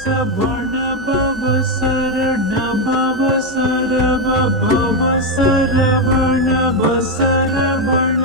सवर्ण भव शरण भव सरव भव सरवण सरवण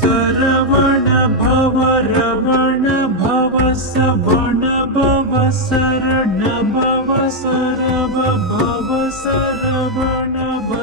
सरवण भव रवण भव सवर्ण भव शरण भव सरव भव सरवण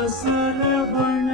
सरवण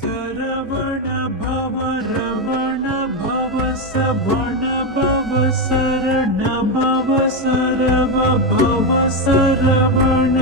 सरवण भव रवण भव सवर्ण भव शरण भव सरव भव सरवण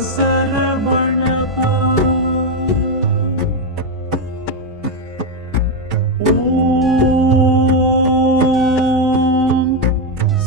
सरवण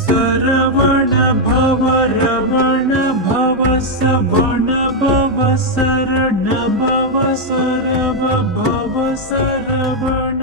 सरवण भव रवण भव सवर्ण भव शरण भव सरव भव सरवण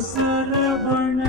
सरवण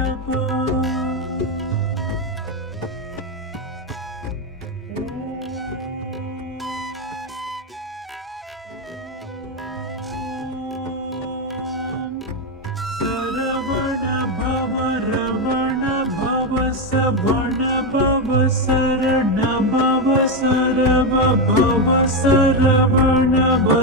सरवण भव रवण भव सवर्ण भव शरण भव सरव भव सरवण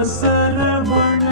सरवण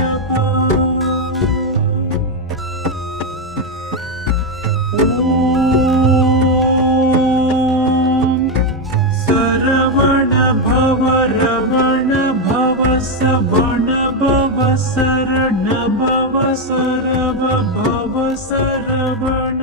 सरवण भव रवण भव सवर्ण भव शरण भव सरव भव सरवण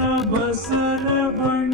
सरवण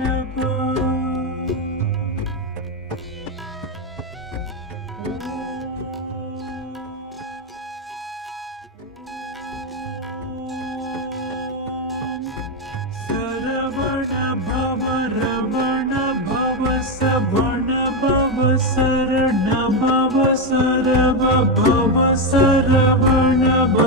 सरवण भव रवण भव सवर्ण भव शरण भव सरव भव सरवण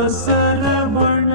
सरवण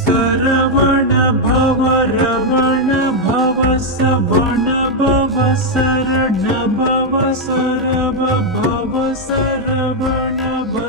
सरवण भव रवण भव सवर्ण भव शरण भव सरव भव सरवण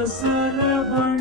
सरवण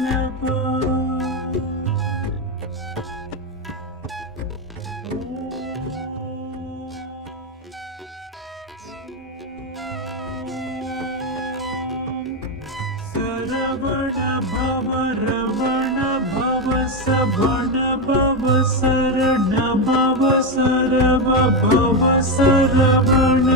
सरवण भव रवण भव सवर्ण भव शरण भव सरव भव सरवण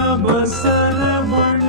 सरवण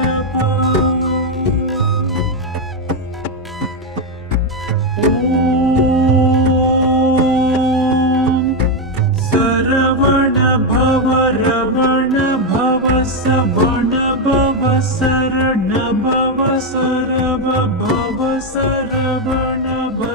सरवण भव रवण भव सवर्ण भव शरण भव सरव भव सरवण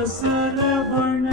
सरवण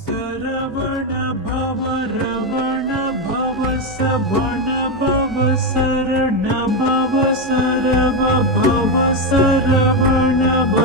सरवण भव रवण भव सवर्ण भव शरण भव सरव भव सरवण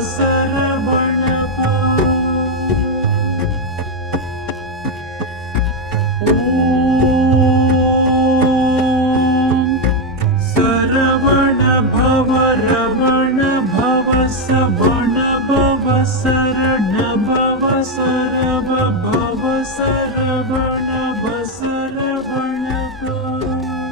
सरवण सरवण भव रवण भव सवर्ण भव शरण भव सरव भव सरवण सरवण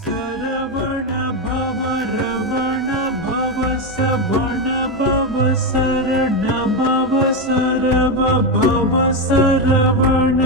सरवण भव रवण भव सवर्ण भव शरण भव सरव भव सरवण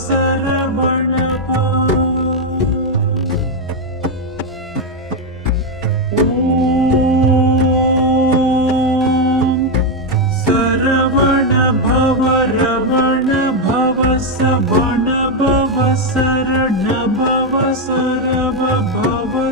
सरवण सरवण भव रवण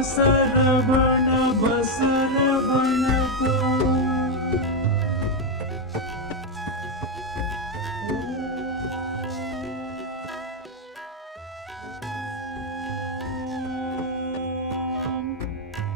ಸರವಣ ಬಸರವಣ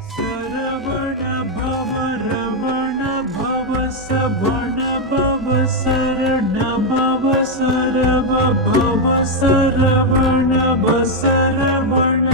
ಸರವಣ ಭವ ರಮಣ ಭವ ಸವಣ ಭವ ಸರಣ ಭವ ಸರವ ಭವ ಸರವಣ ಬಸರವಣ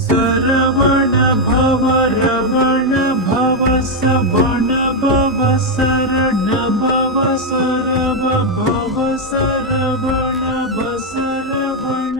ಸರವಣ ಭವ ರಮಣ ಭವ ಸವಣ ಭವ ಸರಣ ಭವ ಸರವ ಭವ ಸರವಣ ಬಸರವಣ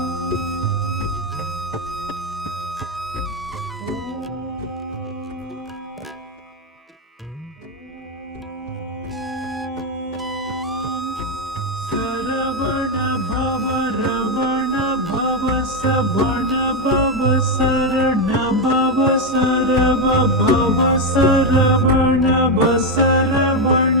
ಸರವಣ ಭವ ರಮಣ ಭವ ಸವಣ ಭವ ಸರಣ ಭವ ಸರವ ಭವ ಸರವಣ ಬಸರವಣ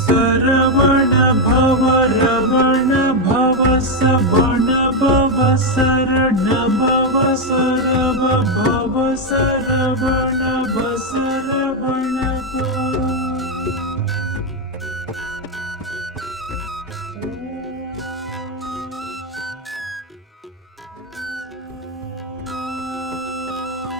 ಸರವಣ ಭವ ರಮಣ ಭವ ಸವಣ ಭವ ಸರಣ ಭವ ಸರವ ಭವ ಸರವಣ ಬಸರವಣ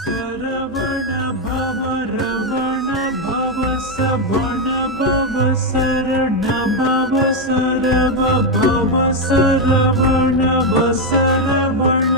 ಸರವಣ ಭವ ರಮಣ ಭವ ಸವಣ ಭವ ಸರಣ ಭವ ಸರವ ಭವ ಸರವಣ ಬಸರವಣ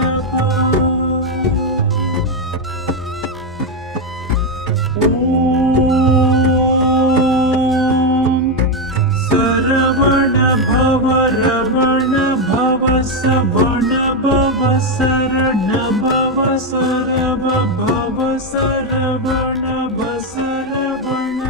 ಸರವಣ ಭವ ರಮಣ ಭವ ಸವಣ ಭವ ಸರಣ ಭವ ಸರವ ಭವ ಸರವಣ ಬಸರವಣ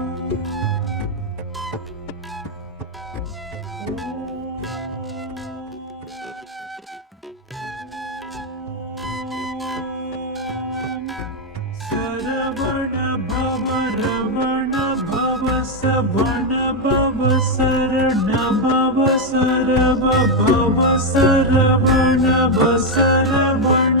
ಸರವಣ ಭವ ರಮಣ ಭವ ಸವಣ ಭವ ಸರಣ ಭವ ಸರವ ಭವ ಸರವಣ ಬಸರವಣ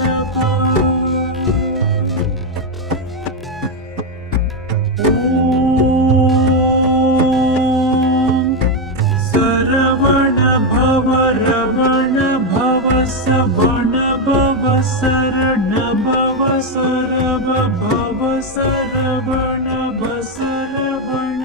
ಸರವಣ ಭವ ರಮಣ ಭವ ಸವಣ ಭವ ಸರಣ ಭವ ಸರವ ಭವ ಸರವಣ ಬಸರವಣ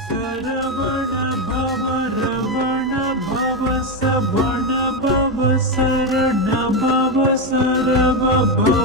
ಸರವಣ ಭವ ರಮಣ ಭವ ಸವಣ ಭವ ಸರಣ ಭವ ಸರವ ಭವ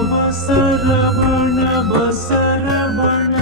ಸರವಣ ಬಸರವಣ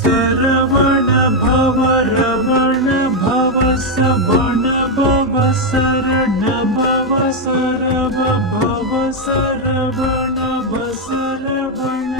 ಸರವಣ ಭವ ರಮಣ ಭವ ಸವಣ ಭವ ಸರಣ ಭವ ಸರವ ಭವ ಸರವಣ ಬಸರವಣ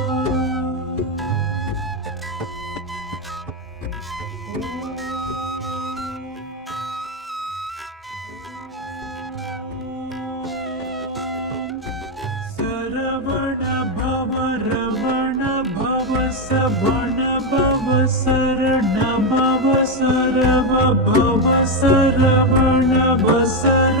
ಸರವಣ ಭವ ರಮಣ ಭವ ಸವಣ ಭವ ಸರಣ ಭವ ಸರವ ಭವ ಸರವಣ ಬಸರ